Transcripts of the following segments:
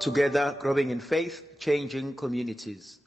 Together, growing in faith, changing communities.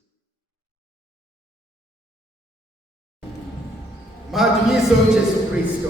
Madumiso Jesu Kristo.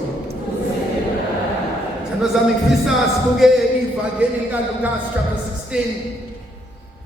Thandazami ngifisa sibuke ivangeli lika Lucas chapter 16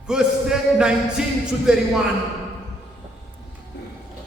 verse 19 to 31.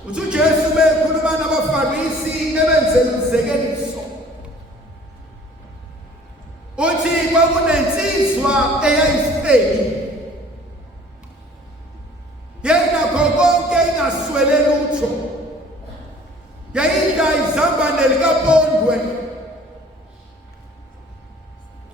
Uthi Jesu bekhuluma nabaFarisi ebenzela umzekeliso. Uthi kwakunensizwa eyayisipeli. Yena konke ingaswele lutho. Yayidla izambane likapondwe.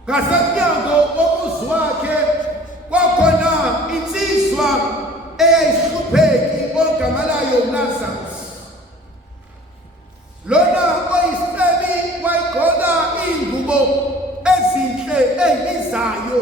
Ngasemnyango womuzi wakhe kwakhona insizwa eyayihlupheki ogama layo uLazarus. Lona oyisipeli wayigqoka ingubo ezinhle ezizayo.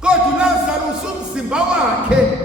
Kodwa uLazarus umzimba wakhe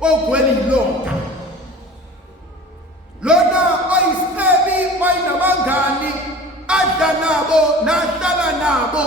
ogcwele ilonda. Lona oyisipeli wayinabangani adla nabo nahlala nabo.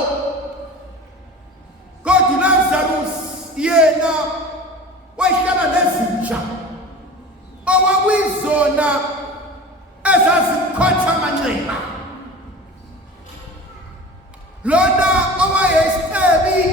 Kodwa uLazarus yena wayehlala nezinja okwakuyizona ezazikhotha amanxeba. Lona owayesipeli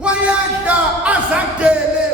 wayadla azadele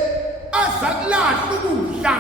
azakulahla ukudla.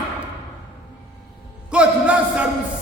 Kodwa uLazarus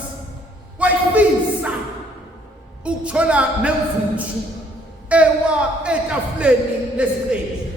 wayibisa ukuthola nemvuthu ewa etafuleni lesipeli.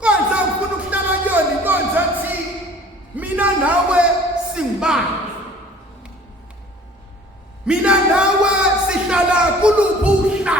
Konza ufuna ukuhlala kuyona konza athi mina nawe singibani. Mina nawe sihlala kulubusha.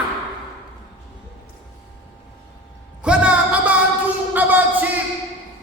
Khona abantu abathi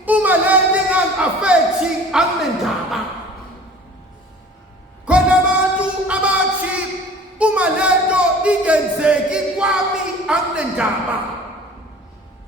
uma lento ingang-affecti anginendaba. Khona abantu abathi uma lento ingenzeki kwami anginendaba.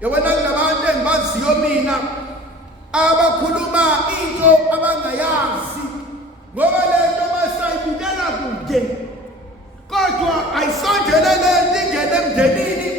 Yabona kunabantu engibaziyo mina abakhuluma into abangayazi ngoba lento basayibukela kude. Kodwa ayisondele lento ingene emndenini,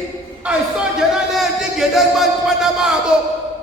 ayisondele lento ingene kubantwana babo,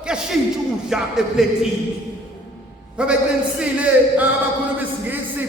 kuyashintsha ukudla epletini. Babeqinisile abakhuluma isingisi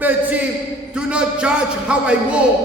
bethi, do not judge how I walk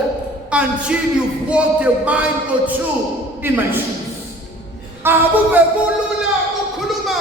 until you've walked a mile or two in my shoes. Akuve kulula ukhuluma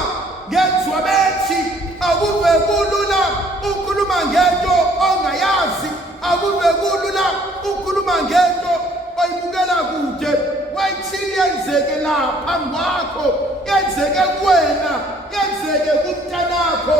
ngezwe bethi, akuve kulula ukhuluma ngento ongayazi, akuve kulula ukhuluma ngento oyibukela kude. Wayithi yenzeke lapha phambi kwakho, yenzeke kuwena, yenzeke kumntanakho.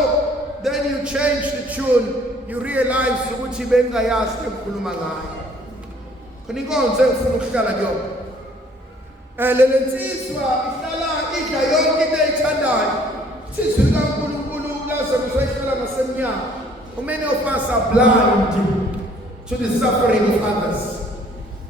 Then you change the tune, you realize ukuthi bengayazi ukukhuluma ngayo. Khona inkonzo engifuna ukuhlala kuyona. Lensizwa ihlala idla yonke into eyithandayo. Isizwe likaNkulunkulu uLazarus wayehlala ngasemnyango. How many of us are blind to the suffering of others?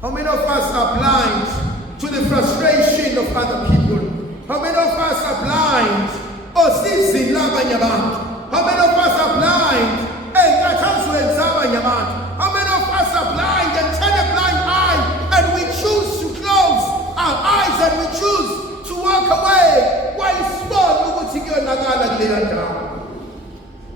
How many of us are blind to the frustration of other people? How many of us are blind? How many of us are blind? How many of us are blind and turn a blind eye and we choose to close our eyes and we choose to walk away while small ukuthi kuyonakala kuleya ndawo.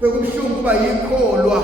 Bekubuhlungu kuba yikholwa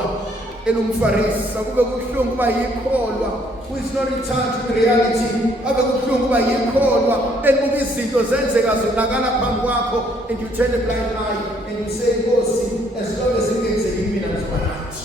elumfarisi, akube kubuhlungu kuba yikholwa who is not in touch with reality. Abe kubuhlungu kuba yikholwa elibuka izinto zenzeka zonakala phambi kwakho and you turn a blind eye and you say Nkosi, as long as ingenzeki mina ngizobanathi.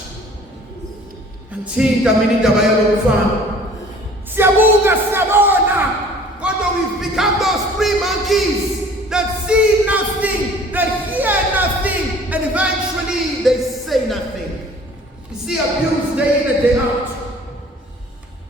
Angithinta mina indaba yalomfana. Siyabuka siyabona, kodwa we've become those free monkeys that see nothing, that hear nothing, and eventually they say nothing. You see abuse day in and day out.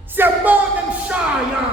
Siyabona mshaya,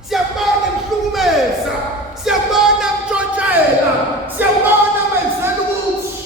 siyabona mhlukumeza, siyabona mtshotshela, siyabona menzela ukuthi.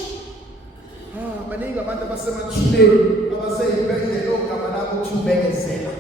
Baningi abantu abasemathuleni abaseyibhedlela ogama labo ukuthi ubekezela.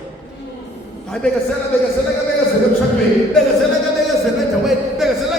Hayi bekezela emshadweni, bekezela endaweni, bekezela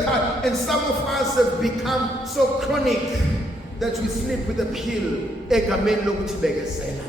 ekhaya. And some of us have become so chronic that we sleep with a pill egameni lokuthi bekezela.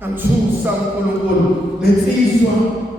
Angithusa uNkulunkulu lensizwa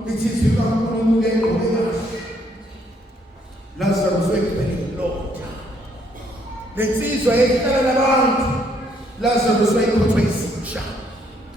ithizwe kaNkulunkulu engqoke Lazarus wayekubhekile londa lensizwa ehlala nabantu Lazarus wayekhothwe izinja.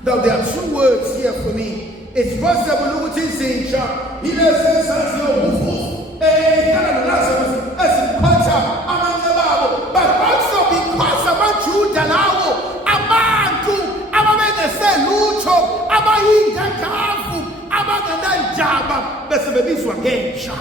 Now there are two words here for me. It's possible ukuthi izinja yilezi ezaziyo ufufu ehlala noLazarus ezikhotha amanye babo, but also because amaJuda lawo abantu ababengeselutho abayindadavu abangenandaba bese bebizwa ngenja.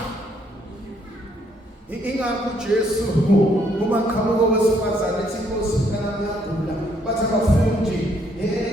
Ingakho uJesu uma qhamuka wesifazane ethi Nkosi mntana uyagula bathi abafundi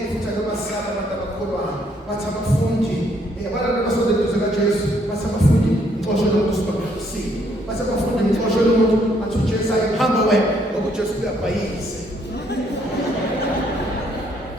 futhi akabasaba abantu abakholwayo bathi abafundi abantu basozeduze kaJesu bathi abafundi ixoshe lo muntu sibabusile bathi abafundi ixoshe lo muntu bathi uJesu ayihamba wena ngoba uJesu uyabhayise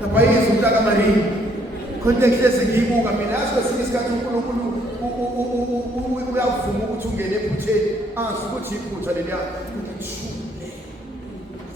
kabhayise umntaka Maria context lezingibuka mina yazi kwesinye isikhathi uNkulunkulu uyavuma ukuthi ungene ephutheni azi ukuthi iphutha leliya kuthule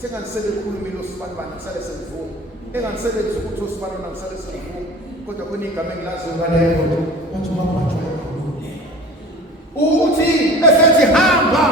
senganisele ekhulumile uSibanibani ngisale semvumo enganisebenzi ukuthi uSibanibani ngisale semvumo kodwa kunigama engilaziyo ngaleyo bathi mabajwa uthi esethi hamba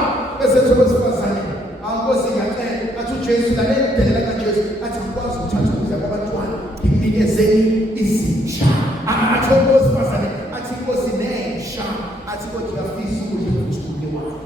esethi wesifazane Nkosi ngiyacela athi uJesu lalendelela kaJesu athi ngikwazi ukuthatha ukudla kwabantwana nginikezeni izinja athi wesifazane athi Nkosi nesha athi kodwa uyafisa ukudla umthule wakho.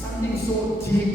Something so deep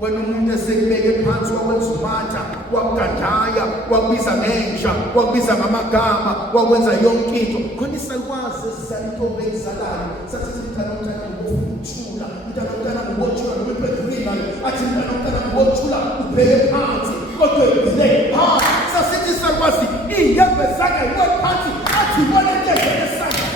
when umuntu esekubeke phansi wakwenza umatha wakugandaya wakubiza ngenja wakubiza ngamagama wakwenza yonke into khona isakwazi esintombi ezalayo sathi sithanda ukuthula mntana ngokuthula nokuphezulila athi mntana ngokuthula ubheke phansi kodwa ubheke phansi sasithi sakwazi iyembe zakhe wephansi athi wona into esakhe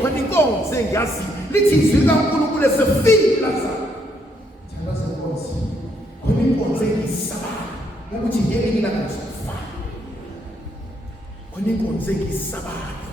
khona inkonzo engiyazi lithi izwi kaNkulunkulu esefile Lazarus khona inkonzo engiyisabayo ukuthi ngeke ngilangazofana khona inkonzo engiyisabayo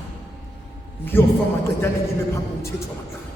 ngiyofa maqedane ngibe phambi komthetho wamagama.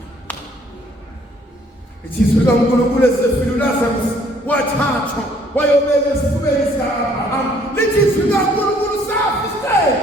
Izwi kaNkulunkulu esefile uLazarus wathathwa wayobeka esifubeni sika-Abraham. Lithi izwi kaNkulunkulu safisele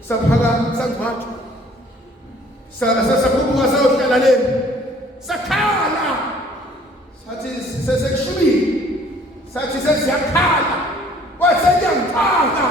saphaka sangcwatshwa sasakhuphuka sayohlala leni sakhala sathi sesekushubile sathi sesiyakhala waseyangiphala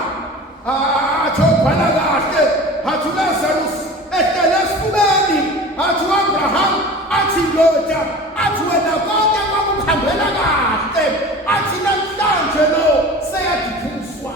athi obhala kahle athi uLazarus ehlele esifubeni athi uAbraham athi ndoda athi wena konke kwakuhambela kahle athi namhlanje lo seyadiphuswa.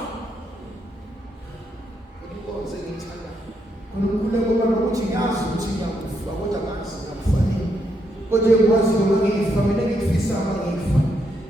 Inkonzo engiyithanda uNkulunkulu ngoba ukuthi ngiyazi ukuthi ngiyakufa kodwa ngazi ngakufanele kodwa ekwaziyo ngifa mina ngifisa ngifa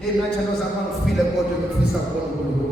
engathanda zama ngifile kodwa ngifisa uNkulunkulu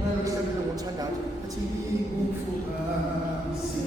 nalokusebenza ngothandayo athi ngikufukasi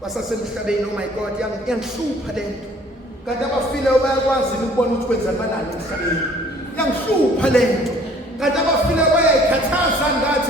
basasemhlabeni. Oh my God, yangihlupha lento. Kanti abafile bayakwazi ukubona ukuthi kwenzakalani emhlabeni. Yangihlupha lento. Kanti abafile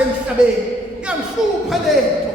kahle emhlabeni iyamhlupha lento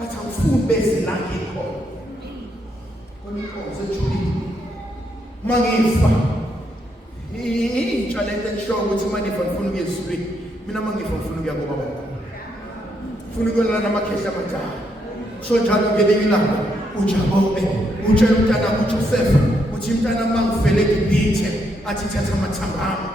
athi awufuni bese la ngikhona konkonzo ejulile mangifa intsha lento engisho ukuthi manifa ngifuna ukuya ezulwini mina mangifa ngifuna ukuya kuBaba ngifuna ukuyolala namakhehla amadala so njalo ngelinye ilanga uJakobe utshela umntana uJoseph uthi mntana mangifele ngibithe athi thatha amathamba ami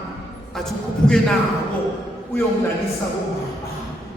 athi ukhuphuke nawo uyongilalisa kuBaba.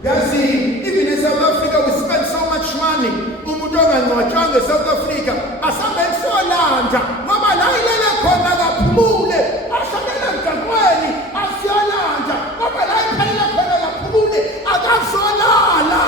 Yazi even in South Africa we spend so much money umuntu ongangcwatshanga eSouth Africa asambe esolanda ngoba la ilele khona kaphumule asabela mgaqweni asiyolanda ngoba la iphelela khona kaphumule akasolala.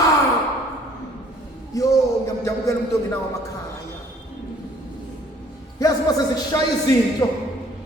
Yo ngiyamjabukela umuntu ongenawo amakhaya. Yazi mase zikushaya izinto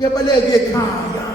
uyabaleka ekhaya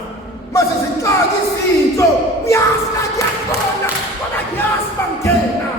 mase zixaka izinto uyasla kuyakhona ngoba kuyasi bangena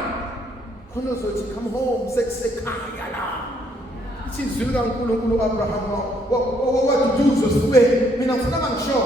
khona uzothi come home sekusekhaya la ithi izwi likaNkulunkulu uAbraham waduduzo siwe mina ngifuna mangisho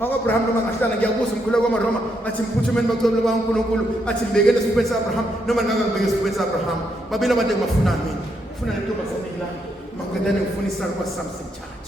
Abraham noma ngahlala ngiyabuza umkhulu kwaMaroma athi mphuthume bacobile baNkulunkulu athi mbekele esifubeni saAbraham noma ngangangibeke esifubeni saAbraham babili abantu engibafunayo mina ngifuna lentombazane ilana mangedane ngifuna isakwa Samson Church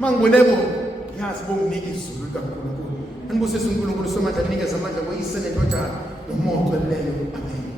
mangibonebo yazi bonginike izulu likaNkulunkulu anibusise uNkulunkulu somandla anikeza amandla koyise nendodana nomoya oqweleyo amen.